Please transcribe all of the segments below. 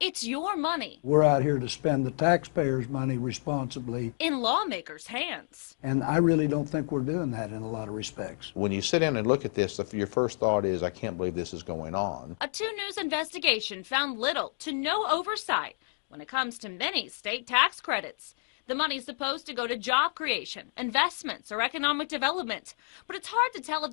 It's your money. We're out here to spend the taxpayers' money responsibly. In lawmakers' hands. And I really don't think we're doing that in a lot of respects. When you sit down and look at this, your first thought is, I can't believe this is going on. A 2 News investigation found little to no oversight when it comes to many state tax credits. The money's supposed to go to job creation, investments, or economic development. But it's hard to tell if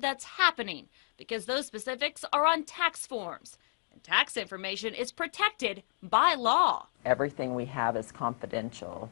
that's happening because those specifics are on tax forms. And tax information is protected by law. Everything we have is confidential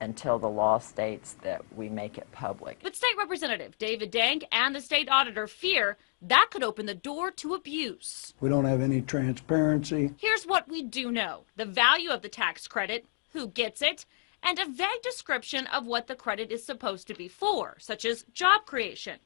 until the law states that we make it public. But State Representative David Dank and the state auditor fear that could open the door to abuse. We don't have any transparency. Here's what we do know: the value of the tax credit, who gets it, and a vague description of what the credit is supposed to be for, such as job creation.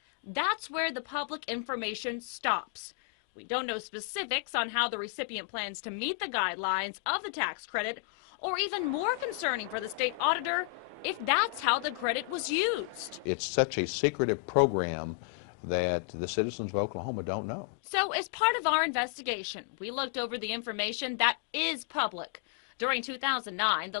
That's where the public information stops. We don't know specifics on how the recipient plans to meet the guidelines of the tax credit, or even more concerning for the state auditor, if that's how the credit was used. It's such a secretive program that the citizens of Oklahoma don't know. So as part of our investigation, we looked over the information that is public. During 2009, the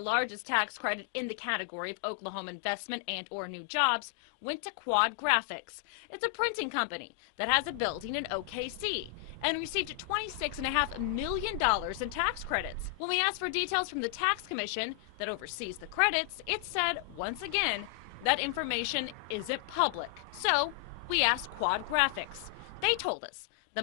largest tax credit in the category of Oklahoma investment and/or new jobs went to Quad Graphics. It's a printing company that has a building in OKC and received $26.5 million in tax credits. When we asked for details from the tax commission that oversees the credits, it said, once again, that information isn't public. So we asked Quad Graphics. They told us the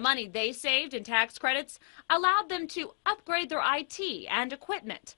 money they saved in tax credits allowed them to upgrade their IT and equipment,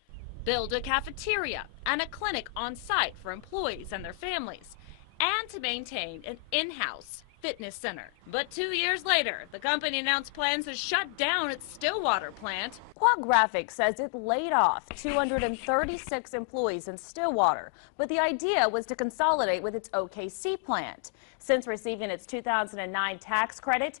build a cafeteria and a clinic on site for employees and their families, and to maintain an in-house fitness center. But 2 years later, the company announced plans to shut down its Stillwater plant. Quad Graphics says it laid off 236 employees in Stillwater, but the idea was to consolidate with its OKC plant. Since receiving its 2009 tax credit,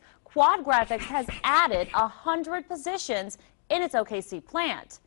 Quad Graphics has added 100 positions in its OKC plant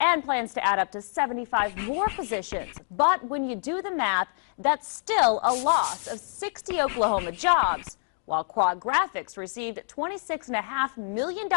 and plans to add up to 75 more positions. But when you do the math, that's still a loss of 60 Oklahoma jobs, while Quad Graphics received $26.5 million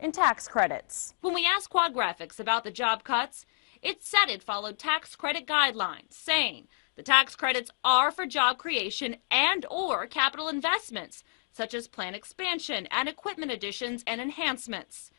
in tax credits. When we asked Quad Graphics about the job cuts, it said it followed tax credit guidelines, saying the tax credits are for job creation and/or capital investments, such as plant expansion and equipment additions and enhancements.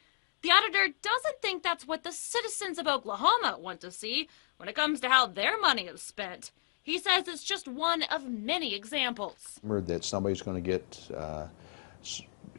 The auditor doesn't think that's what the citizens of Oklahoma want to see when it comes to how their money is spent. He says it's just one of many examples. That somebody's going to get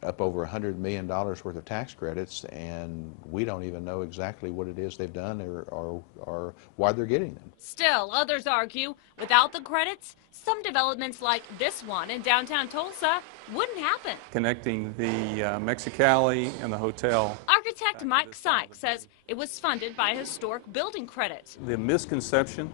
up over $100 million worth of tax credits, and we don't even know exactly what it is they've done or why they're getting them. Still, others argue without the credits, some developments like this one in downtown Tulsa wouldn't happen. Connecting the Mexicali and the hotel. Architect Mike Sykes says it was funded by a historic building credit. The misconception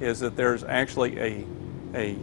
is that there's actually a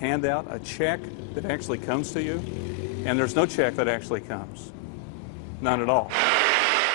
handout, a check that actually comes to you, and there's no check that actually comes. None at all.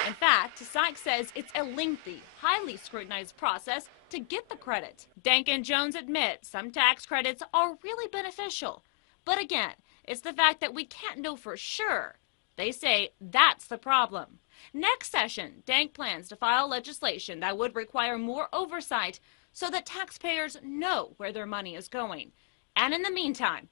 In fact, Sykes says it's a lengthy, highly scrutinized process to get the credit. Dank and Jones admit some tax credits are really beneficial. But again, it's the fact that we can't know for sure. They say that's the problem. Next session, Dank plans to file legislation that would require more oversight so that taxpayers know where their money is going. And in the meantime,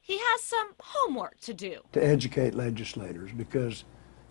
he has some homework to do. To educate legislators, because,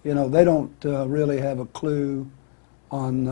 you know, they don't really have a clue on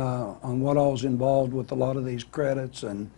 what all's involved with a lot of these credits and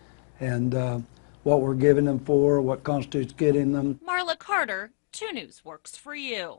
what we're giving them for, what constitutes getting them. Marla Carter, 2 News works for you.